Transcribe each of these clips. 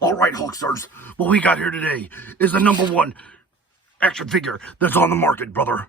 All right, Hulksters, what we got here today is the #1 action figure that's on the market, brother.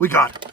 We got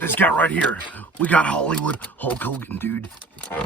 this guy right here. We got Hollywood Hulk Hogan, dude.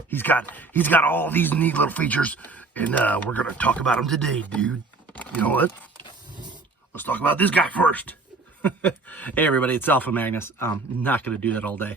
He's got all these neat little features, and we're gonna talk about him today, dude. You know what? Let's talk about this guy first. Hey everybody, it's Alpha Magnus. I'm not going to do that all day.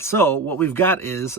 So what we've got is,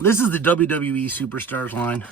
this is the WWE Superstars line.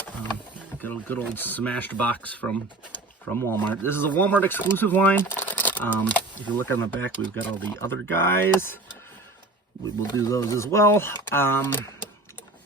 Got a good old smashed box from Walmart. This is a Walmart exclusive line. If you look on the back, we've got all the other guys. We will do those as well.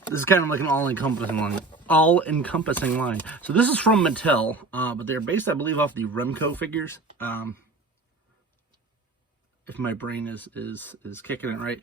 This is kind of like an all-encompassing line. So this is from Mattel, but they're based, I believe, off the Remco figures. If my brain is kicking it right.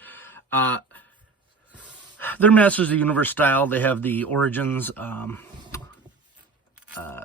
They're Masters of the Universe style. They have the Origins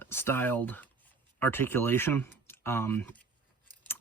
styled articulation.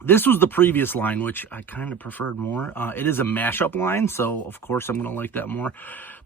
This was the previous line, which I kind of preferred more. It is a mashup line, so of course I'm going to like that more.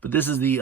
But this is the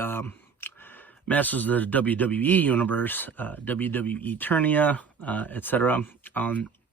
Masters of the WWE Universe, WWE Eternia, etc.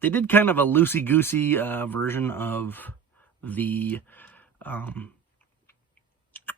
They did kind of a loosey-goosey version of the,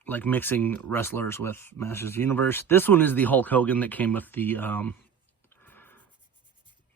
like mixing wrestlers with Masters of the Universe. This one is the Hulk Hogan that came with the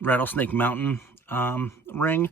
Rattlesnake Mountain ring.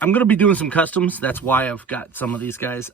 I'm going to be doing some customs. That's why I've got some of these guys.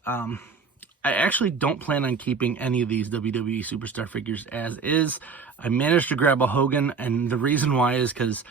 I actually don't plan on keeping any of these WWE Superstar figures as is. I managed to grab a Hogan, and the reason why is because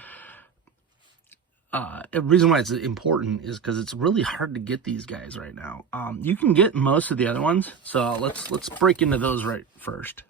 the reason why it's important is because it's really hard to get these guys right now. You can get most of the other ones, so let's break into those right first.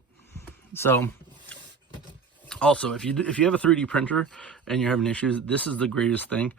So, also, if you have a 3D printer and you're having issues, this is the greatest thing.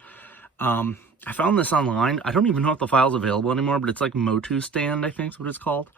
I found this online. I don't even know if the file's available anymore, but it's like Motu Stand, I think is what it's called.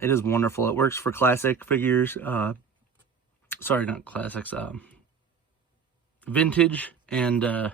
It is wonderful. It works for classic figures. Sorry, not classics. Vintage and the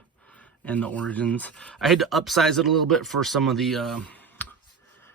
Origins. I had to upsize it a little bit for some of the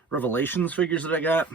Revelations figures that I got.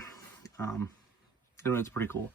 Anyway, it's pretty cool.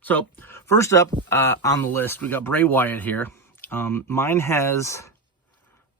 So, first up on the list, we got Bray Wyatt here. Mine has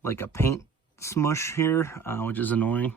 like a paint smush here, which is annoying.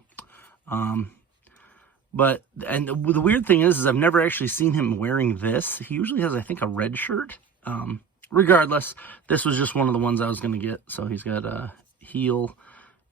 But the weird thing is I've never actually seen him wearing this. He usually has, I think, a red shirt. Regardless, this was just one of the ones I was going to get. So he's got a heel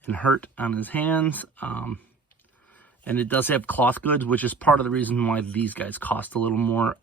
and hurt on his hands. And it does have cloth goods, which is part of the reason why these guys cost a little more.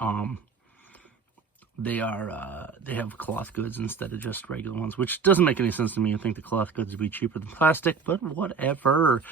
They have cloth goods instead of just regular ones, which doesn't make any sense to me. I think the cloth goods would be cheaper than plastic, but whatever.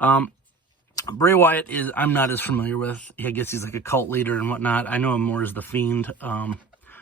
Bray Wyatt I'm not as familiar with. I guess he's like a cult leader and whatnot. I know him more as the Fiend,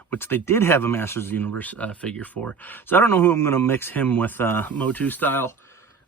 which they did have a Masters of the Universe figure for. So I don't know who I'm going to mix him with Motu style,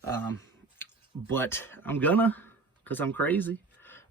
but I'm gonna, because I'm crazy.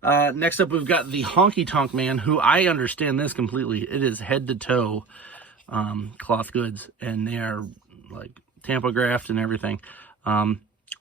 Next up, we've got the Honky Tonk Man, who I understand this completely. It is head to toe cloth goods, and they are like Tampa graphed and everything.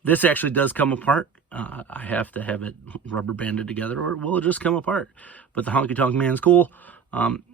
This actually does come apart. I have to have it rubber banded together, or it will just come apart. But the Honky Tonk Man's cool.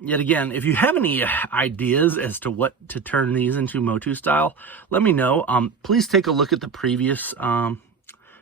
Yet again, if you have any ideas as to what to turn these into Motu style, let me know. Please take a look at the previous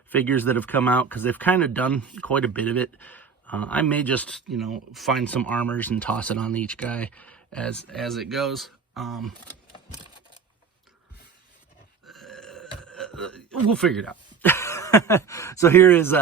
figures that have come out, because they've kind of done quite a bit of it. I may just, find some armors and toss it on each guy as it goes. We'll figure it out. So here's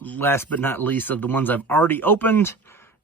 last but not least of the ones I've already opened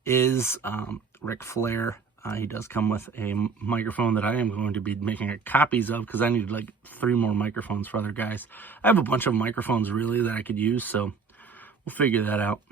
is Ric Flair. He does come with a microphone that I am going to be making copies of, because I need like 3 more microphones for other guys. I have a bunch of microphones really that I could use, so we'll figure that out.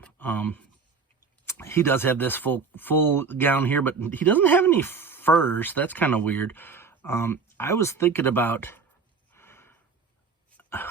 He does have this full gown here, but he doesn't have any furs. So that's kind of weird. I was thinking about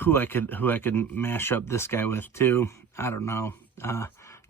who I could mash up this guy with too. I don't know.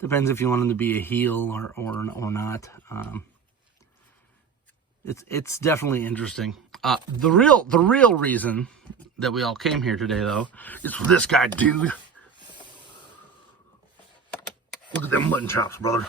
Depends if you want him to be a heel or not. It's definitely interesting. The real reason that we all came here today, though, is for this guy, dude. Look at them mutton chops, brother.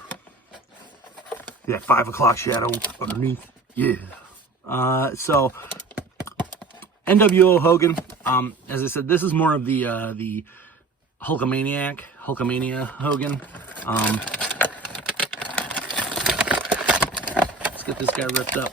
Yeah, 5 o'clock shadow underneath. Yeah. So NWO Hogan. As I said, this is more of the Hulkamania Hogan. Let's get this guy ripped up.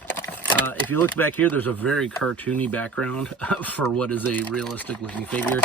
If you look back here, there's a very cartoony background for what is a realistic looking figure.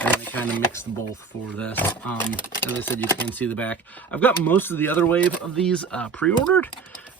And they kind of mixed both for this. As I said, you can see the back. I've got most of the other wave of these pre-ordered.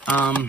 I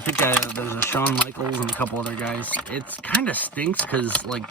think there's a Shawn Michaels and a couple other guys. It kind of stinks because like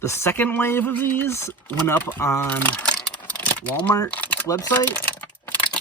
the second wave of these went up on Walmart's website.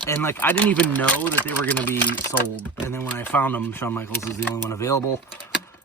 And like, I didn't even know that they were going to be sold. And then when I found them, Shawn Michaels is the only one available.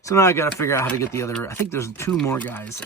So now I got to figure out how to get the other. I think there's 2 more guys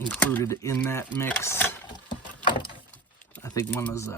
included in that mix. I think one was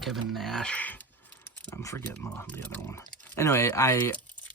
Kevin Nash. I'm forgetting the other one. Anyway,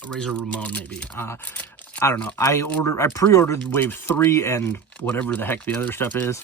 Razor Ramon maybe. I don't know. I pre-ordered wave 3 and whatever the heck the other stuff is.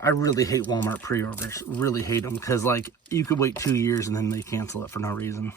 I really hate Walmart pre-orders. Really hate them because like you could wait 2 years and then they cancel it for no reason.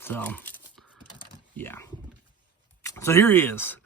So yeah. So here he is,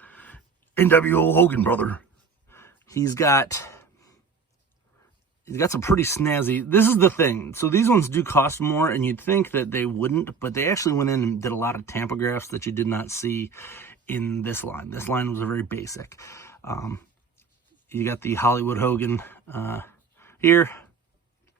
NWO Hogan, brother. He's got some pretty snazzy. This is the thing. So these ones do cost more, and you'd think that they wouldn't, but they actually went in and did a lot of tampagraphs that you did not see in this line. This line was a very basic. You got the Hollywood Hogan here,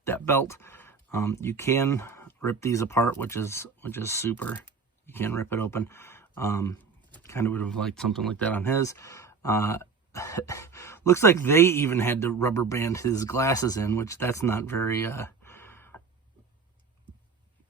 that belt. You can rip these apart, which is super. You can rip it open. Kind of would have liked something like that on his. Looks like they even had to rubber band his glasses in, which that's not very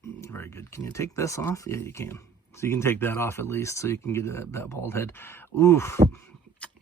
good. Can you take this off? Yeah, you can. So you can take that off at least, so you can get that bald head. Oof.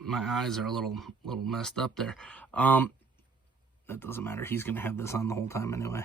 My eyes are a little messed up there. That doesn't matter. He's going to have this on the whole time anyway.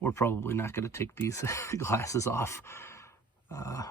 We're probably not going to take these glasses off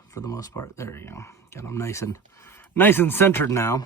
for the most part. There you go. Got them nice and centered now.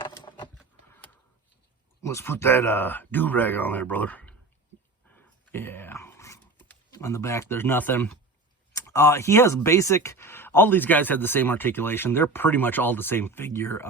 Let's put that do-rag on there, brother. Yeah. On the back, there's nothing. He has basic. All these guys have the same articulation. They're pretty much all the same figure.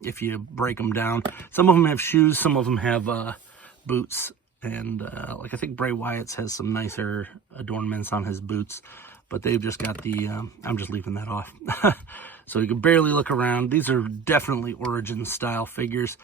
If you break them down, some of them have shoes, some of them have boots, and like I think Bray Wyatt's has some nicer adornments on his boots, but they've just got the. I'm just leaving that off, so you can barely look around. These are definitely Origin style figures.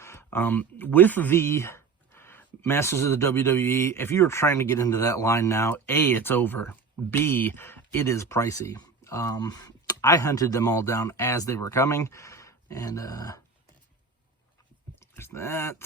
With the Masters of the WWE, if you were trying to get into that line now, A, it's over. B, it is pricey. I hunted them all down as they were coming, and there's that.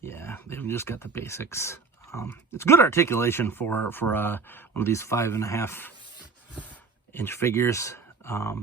Yeah, they've just got the basics. It's good articulation for one of these 5.5-inch figures. But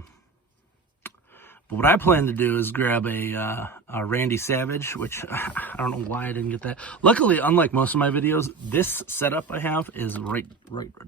what I plan to do is grab a Randy Savage, which I don't know why I didn't get that. Luckily, unlike most of my videos, this setup I have is right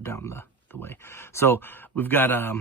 down the way. So we've got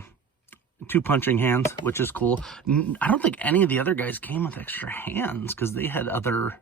2 punching hands, which is cool. I don't think any of the other guys came with extra hands because they had other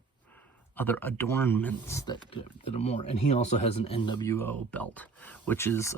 adornments that are more. And he also has an NWO belt, which is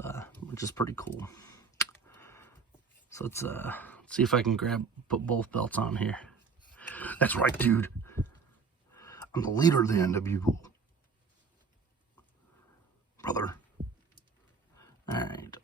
pretty cool. So let's see if I can put both belts on here. That's right, dude. I'm the leader of the NWO, brother. All right.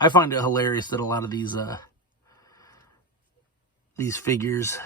I find it hilarious that a lot of these figures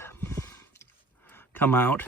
come out,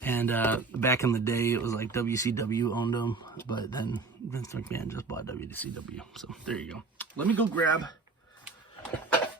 and back in the day it was like WCW owned them, but then Vince McMahon just bought WCW. So there you go. Let me go grab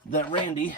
that Randy.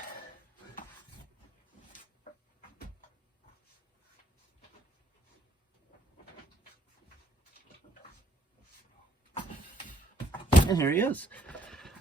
And here he is.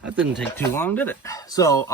That didn't take too long, did it? So,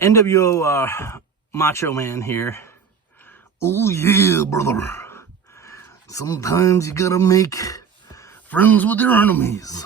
NWO Macho Man here. Oh yeah, brother. Sometimes you gotta make friends with your enemies.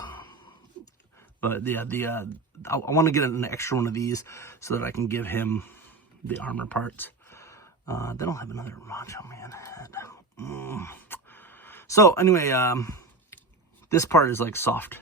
But yeah, I want to get an extra one of these so that I can give him the armor parts. They don't have another Macho Man head. So anyway, this part is like soft,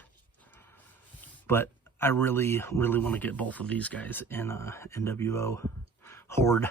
but I really want to get both of these guys in NWO Horde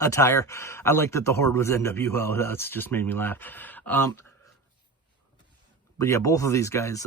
attire. I like that the Horde was NWO. That's just made me laugh. But yeah, both of these guys,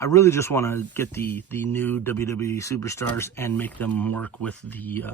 I really just want to get the new WWE superstars and make them work with the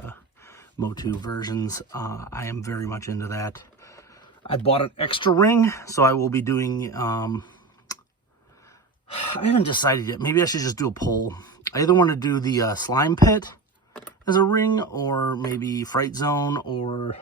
Motu versions. I am very much into that. I bought an extra ring, so I will be doing, I haven't decided yet. Maybe I should just do a poll. I either want to do the slime pit as a ring, or maybe Fright Zone, or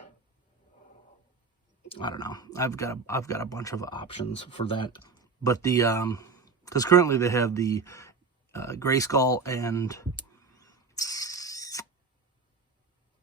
I don't know. I've got a bunch of options for that. But the, because currently they have the Gray Skull and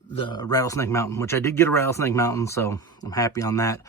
the Rattlesnake Mountain, which I did get a Rattlesnake Mountain, so I'm happy on that.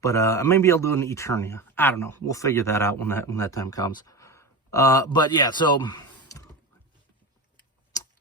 But maybe I'll do an Eternia. I don't know. We'll figure that out when that time comes. But yeah, so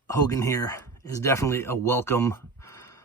Hogan here is definitely a welcome.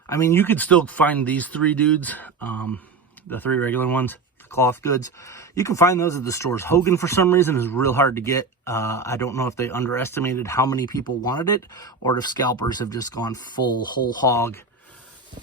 I mean, you could still find these three dudes, the three regular ones, the cloth goods. You can find those at the stores. Hogan, for some reason, is real hard to get. I don't know if they underestimated how many people wanted it, or if scalpers have just gone full whole hog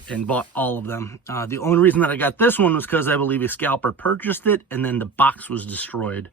and bought all of them. The only reason that I got this one was because I believe a scalper purchased it, and then the box was destroyed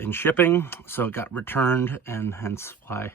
in shipping, so it got returned, and hence why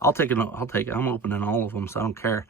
I'll take it. I'm opening all of them, so I don't care.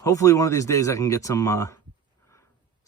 Hopefully, one of these days I can get some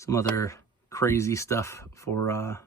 other crazy stuff for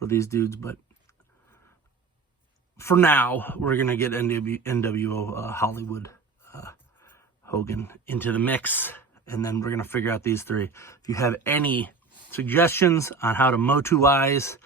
these dudes, but for now, we're gonna get NWO Hollywood Hogan into the mix, and then we're gonna figure out these three. If you have any suggestions on how to Motuize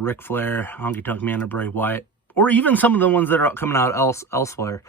Ric Flair, Honky Tonk Man, or Bray Wyatt, or even some of the ones that are coming out elsewhere,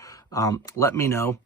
let me know.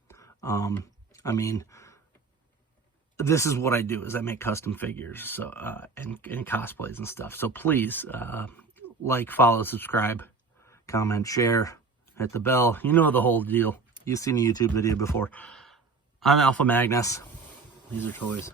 I mean, this is what I do, is I make custom figures, so and cosplays and stuff. So please, like, follow, subscribe, comment, share, hit the bell. You know the whole deal. You've seen a YouTube video before. I'm Alpha Magnus. These are toys.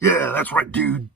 Yeah, that's right, dude.